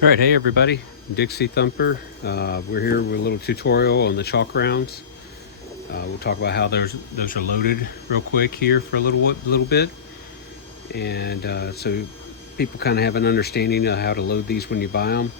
All right, hey everybody, DixieThumper. We're here with a little tutorial on the chalk rounds. We'll talk about how those are loaded real quick here for a little bit, and so people kind of have an understanding of how to load these when you buy them.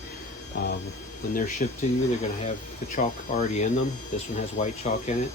When they're shipped to you, they're going to have the chalk already in them. This one has white chalk in it.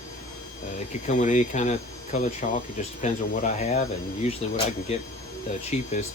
It could come with any kind of color chalk. It just depends on what I have, and usually what I can get the cheapest.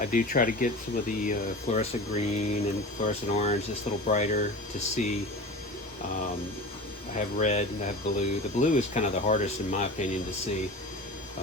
I do try to get some of the fluorescent green and fluorescent orange, just a little brighter to see. I have red and I have blue. The blue is kind of the hardest in my opinion to see,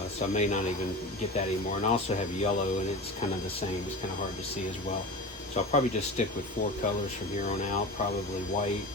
so I may not even get that anymore. And I also have yellow, and it's kind of the same. It's kind of hard to see as well. So I'll probably just stick with 4 colors from here on out. Probably white,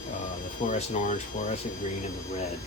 the fluorescent orange, fluorescent green, and the red,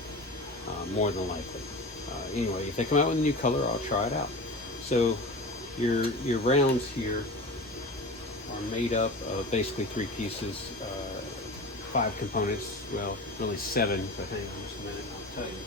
more than likely. Anyway, if they come out with a new color, I'll try it out. So your rounds here are made up of basically 3 pieces, 5 components. Well, really 7, but hang on just a minute and I'll tell you.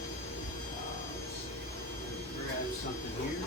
Let's grab something here.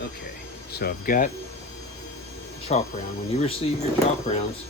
Okay, so I've got the chalk round. When you receive your chalk rounds,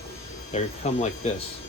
they come like this.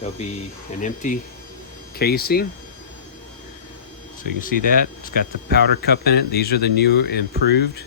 There'll be an empty casing, so you can see that it's got the powder cup in it. These are the new improved.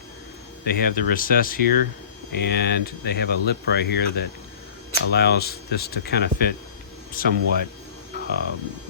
They have the recess here, and they have a lip right here that allows this to kind of fit somewhat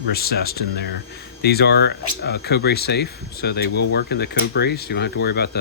recessed in there. These are Cobra safe, so they will work in the Cobras. You don't have to worry about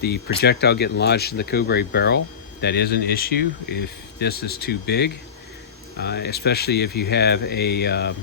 the projectile getting lodged in the Cobra barrel. That is an issue if this is too big, especially if you have a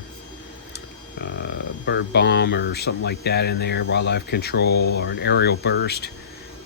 bird bomb or something like that in there, wildlife control, or an aerial burst,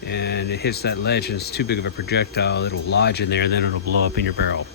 and it hits that ledge and it's too big of a projectile, it'll lodge in there and then it'll blow up in your barrel.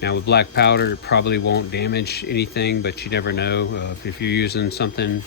Now with black powder, it probably won't damage anything, but you never know. If you're using something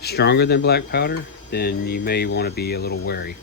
stronger than black powder, then you may want to be a little wary.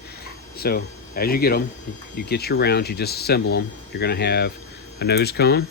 So as you get them, you get your rounds, you disassemble them. You're going to have a nose cone.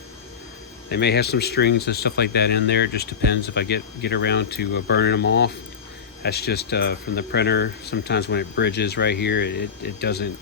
They may have some strings and stuff like that in there. It just depends if I get around to burning them off. That's just from the printer. Sometimes when it bridges right here, it doesn't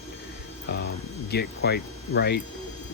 get quite right,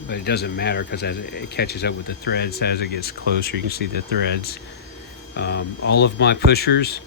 but it doesn't matter because as it catches up with the threads as it gets closer, you can see the threads. All of my pushers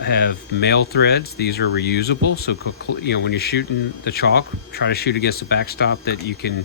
have male threads. These are reusable, so when you're shooting the chalk, try to shoot against the backstop that you can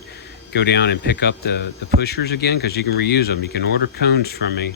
go down and pick up the pushers again, because you can reuse them. You can order cones from me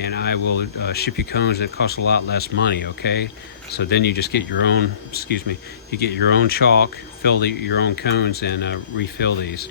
and I will ship you cones, and it costs a lot less money. Okay, so then you just get your own, you get your own chalk, fill your own cones, and refill these.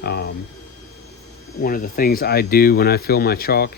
One of the things I do when I fill my chalk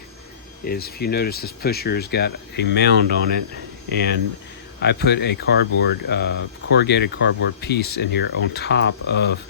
is, if you notice, this pusher's got a mound on it, and I put a corrugated cardboard piece in here on top of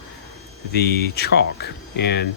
the chalk, and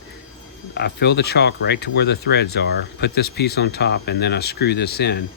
I fill the chalk right to where the threads are, put this piece on top, and then I screw this in.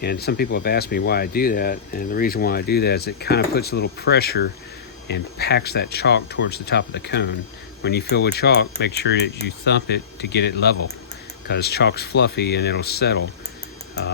And some people have asked me why I do that, and the reason why I do that is it kind of puts a little pressure and packs that chalk towards the top of the cone. When you fill with chalk, make sure that you thump it to get it level, because chalk's fluffy and it'll settle.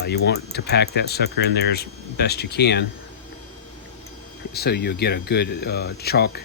You want to pack that sucker in there as best you can, so you'll get a good chalk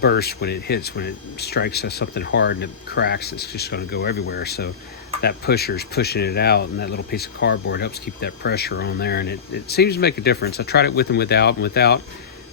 burst when it strikes something hard and it cracks. It's just going to go everywhere. So that pusher is pushing it out, and that little piece of cardboard helps keep that pressure on there, and it seems to make a difference. I tried it with and without, and without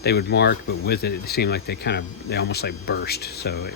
they would mark, but with it seemed like they almost like burst. So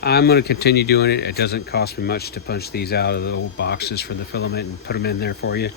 I'm going to continue doing it. It doesn't cost me much to punch these out of the old boxes for the filament and put them in there for you,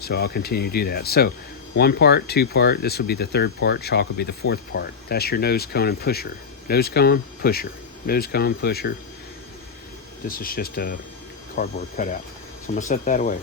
so I'll continue to do that. So 1 part, 2 part, this will be the 3rd part, chalk will be the 4th part. That's your nose cone and pusher. Nose cone, pusher. Nose cone, pusher. This is just a cardboard cutout. So I'm gonna set that away.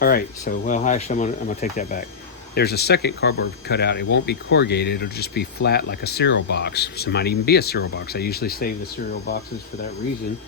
All right, so, well, actually I'm gonna take that back. There's a second cardboard cutout. It won't be corrugated, it'll just be flat like a cereal box. So it might even be a cereal box. I usually save the cereal boxes for that reason,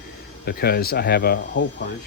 because I have a hole punch,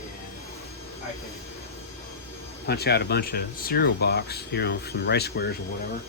and I can punch out a bunch of cereal box, some rice squares or whatever,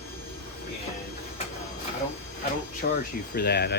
and I don't charge you for that.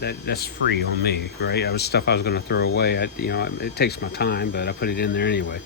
That's free on me, right? I was going to throw away. It takes my time, but I put it in there anyway.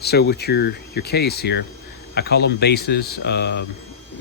So with your case here, I call them bases.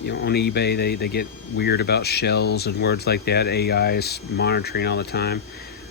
You know, on eBay they get weird about shells and words like that. AI is monitoring all the time.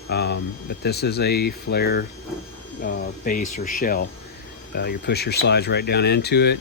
But this is a flare base or shell. Your pusher slides right down into it.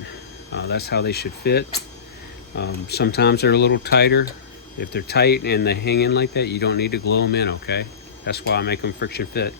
That's how they should fit. Sometimes they're a little tighter. If they're tight and they hang in like that, you don't need to glue them in, okay? That's why I make them friction fit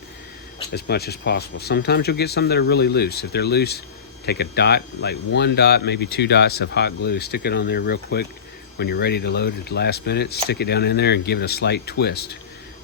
as much as possible. Sometimes you'll get some that are really loose. If they're loose, take a dot, like 1 dot, maybe 2 dots of hot glue, stick it on there real quick. When you're ready to load at the last minute, stick it down in there and give it a slight twist.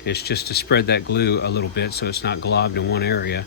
It's just to spread that glue a little bit so it's not globbed in one area.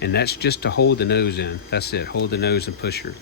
And that's just to hold the nose in. That's it, hold the nose and pusher.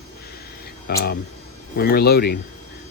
When we're loading,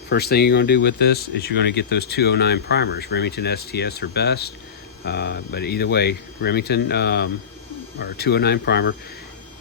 first thing you're gonna do with this is you're gonna get those 209 primers. Remington STS are best, but either way, Remington or 209 primer,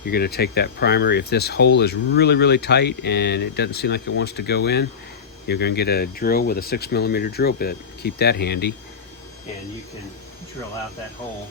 you're gonna take that primer. If this hole is really, really tight and it doesn't seem like it wants to go in, you're gonna get a drill with a 6mm drill bit. Keep that handy. And you can drill out that hole.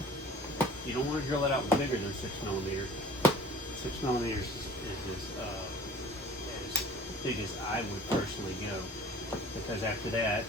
You don't want to drill it out bigger than 6mm. 6mm is as big as I would personally go, because after that,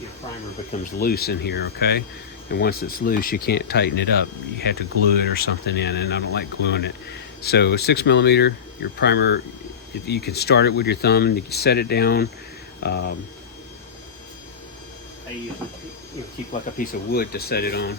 your primer becomes loose in here, okay? And once it's loose, you can't tighten it up. You have to glue it or something in, and I don't like gluing it. So 6mm, your primer, you can start it with your thumb and you can set it down. I usually keep like a piece of wood to set it on.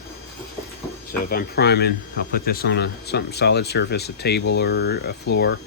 So if I'm priming, I'll put this on something solid surface, a table or a floor.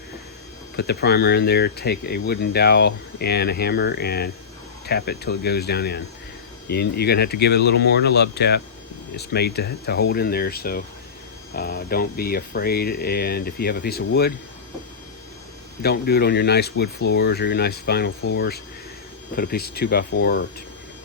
Put the primer in there, take a wooden dowel and a hammer and tap it till it goes down in. You're gonna have to give it a little more than a lub tap. It's made to hold in there, so don't be afraid. And if you have a piece of wood, don't do it on your nice wood floors or your nice vinyl floors. Put a piece of 2x4 or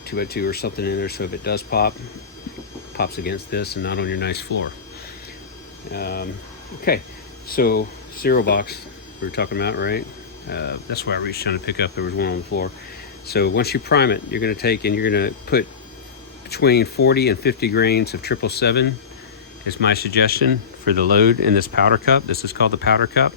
2x2 or something in there, so if it does pop, it pops against this and not on your nice floor. Okay, so cereal box we were talking about, right? That's why I reached down to pick up. There was one on the floor. So once you prime it, you're going to take and you're going to put between 40 and 50 grains of 777 is my suggestion for the load in this powder cup. This is called the powder cup.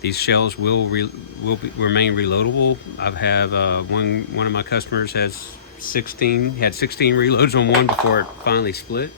These shells will remain reloadable. I have one of my customers had 16 reloads on one before it finally split.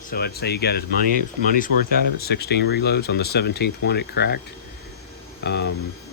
So I'd say you got his money's worth out of it. 16 reloads. On the 17th one, it cracked.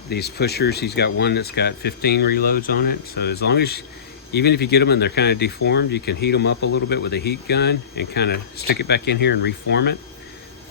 These pushers, he's got one that's got 15 reloads on it. So as long as, even if you get them and they're kind of deformed, you can heat them up a little bit with a heat gun and kind of stick it back in here and reform it.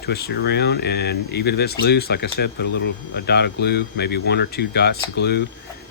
Twist it around, and even if it's loose, like I said, put a dot of glue, maybe 1 or 2 dots of glue,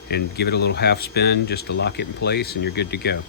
and give it a little half spin just to lock it in place, and you're good to go.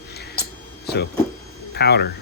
So powder,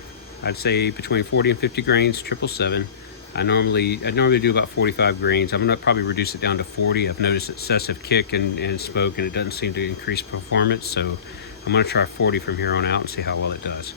I'd say between 40 and 50 grains 777. I normally do about 45 grains. I'm gonna probably reduce it down to 40. I've noticed excessive kick and smoke, and it doesn't seem to increase performance, so I'm gonna try 40 from here on out and see how well it does.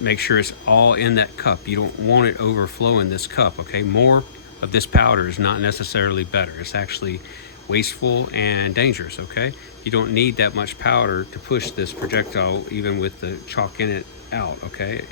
Make sure it's all in that cup. You don't want it overflowing this cup, okay? More of this powder is not necessarily better. It's actually wasteful and dangerous, okay? You don't need that much powder to push this projectile, even with the chalk in it, out, okay?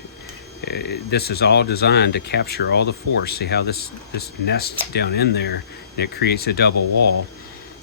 This is all designed to capture all the force. See how this nests down in there, and it creates a double wall.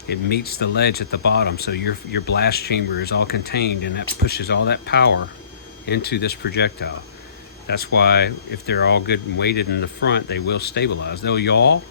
It meets the ledge at the bottom, so your blast chamber is all contained, and that pushes all that power into this projectile. That's why if they're all good and weighted in the front, they will stabilize. They'll yaw,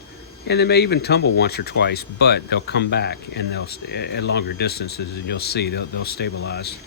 and they may even tumble once or twice, but they'll come back, and they'll at longer distances, and you'll see they'll stabilize,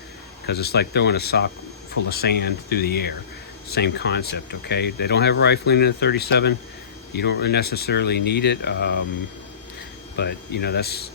because it's like throwing a sock full of sand through the air. Same concept, okay? They don't have rifling in a 37. You don't necessarily need it, but you know, this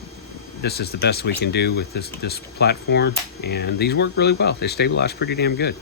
is the best we can do with this platform, and these work really well. They stabilize pretty damn good.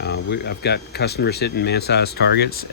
I've got customers hitting man-sized targets.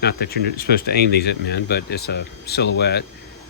Not that you're supposed to aim these at men, but it's a silhouette,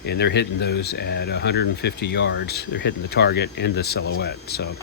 and they're hitting those at 150 yards. They're hitting the target in the silhouette. So,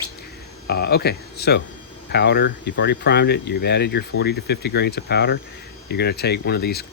okay, so powder, you've already primed it. You've added your 40 to 50 grains of powder. You're going to take one of these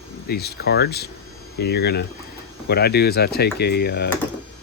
cards, and you're going to, what I do is I take a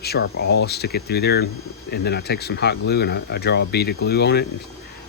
sharp awl, stick it through there, and then I take some hot glue and I draw a bead of glue on it and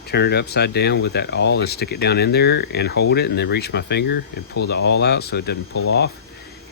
turn it upside down with that awl and stick it down in there and hold it, and then reach my finger and pull the awl out so it doesn't pull off.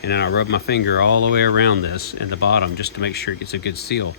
and then I rub my finger all the way around this and the bottom just to make sure it gets a good seal.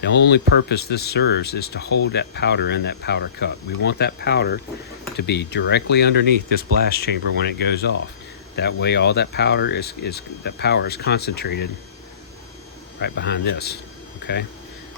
The only purpose this serves is to hold that powder in that powder cup. We want that powder to be directly underneath this blast chamber when it goes off. That way all that powder that power is concentrated right behind this, okay?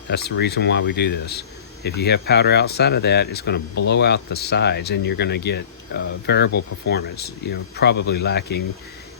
That's the reason why we do this. If you have powder outside of that, it's going to blow out the sides and you're going to get variable performance, probably lacking.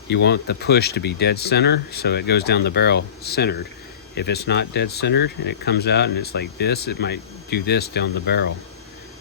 You want the push to be dead center so it goes down the barrel centered. If it's not dead centered and it comes out and it's like this, it might do this down the barrel.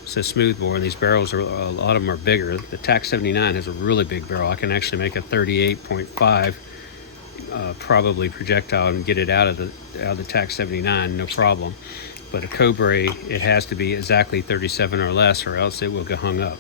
It's a smooth bore, and these barrels a lot of them are bigger. The TAC 79 has a really big barrel. I can actually make a 38.5 probably projectile and get it out of the TAC 79, no problem. But a Cobra, it has to be exactly 37 or less, or else it will get hung up.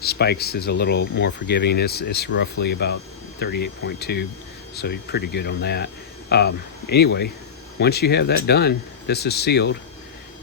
Spikes is a little more forgiving. It's roughly about 38.2, so you're pretty good on that. Anyway, once you have that done, this is sealed.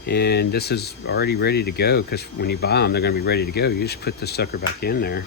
And this is already ready to go, because when you buy them, they're going to be ready to go. You just put this sucker back in there,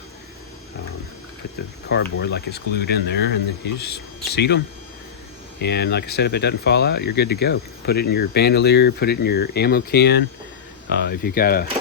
put the cardboard like it's glued in there, and then you just seat them. And like I said, if it doesn't fall out, you're good to go. Put it in your bandolier, put it in your ammo can. If you got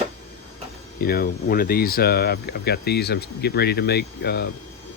one of these, I've got these I'm getting ready to make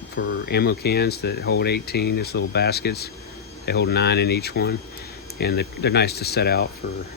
for ammo cans that hold 18, these little baskets. They hold 9 in each one. And they're nice to set out for,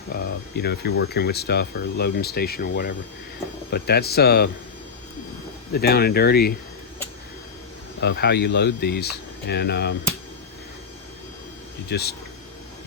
if you're working with stuff or loading station or whatever. But that's the down and dirty of how you load these. And you just,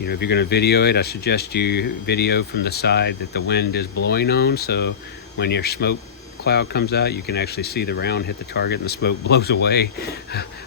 if you're going to video it, I suggest you video from the side that the wind is blowing on. So when your smoke cloud comes out, you can actually see the round hit the target and the smoke blows away.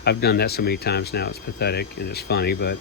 I've done that so many times now, it's pathetic and it's funny, but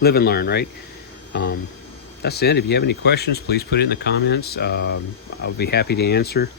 live and learn, right? That's it. If you have any questions, please put it in the comments. I'll be happy to answer.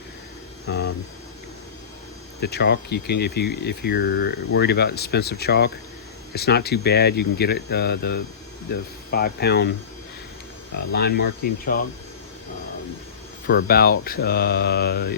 The chalk, you can, if you're worried about expensive chalk, it's not too bad. You can get it the 5-pound line marking chalk for about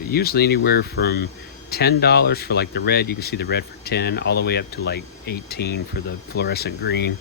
usually anywhere from $10 for like the red. You can see the red for 10 all the way up to like 18 for the fluorescent green.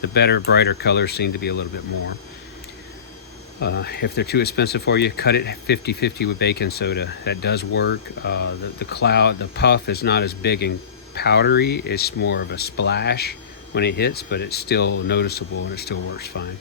The better, brighter colors seem to be a little bit more. If they're too expensive for you, cut it 50-50 with baking soda. That does work. The puff is not as big and powdery. It's more of a splash when it hits, but it's still noticeable and it still works fine.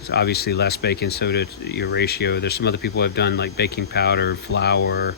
It's obviously less baking soda to your ratio. There's some other people who have done like baking powder, flour,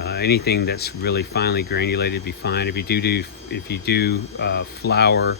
anything that's really finely granulated would be fine. If you do flour,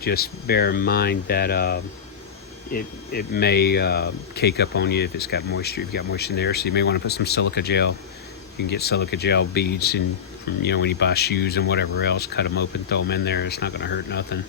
just bear in mind that it may cake up on you if it's got moisture. If you've got moisture in there, so you may want to put some silica gel. You can get silica gel beads, and from when you buy shoes and whatever else, cut them open, throw them in there. It's not going to hurt nothing,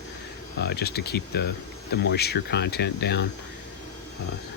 just to keep the moisture content down.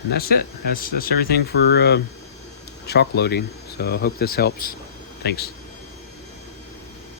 And that's it. That's everything for chalk loading. So I hope this helps. Thanks.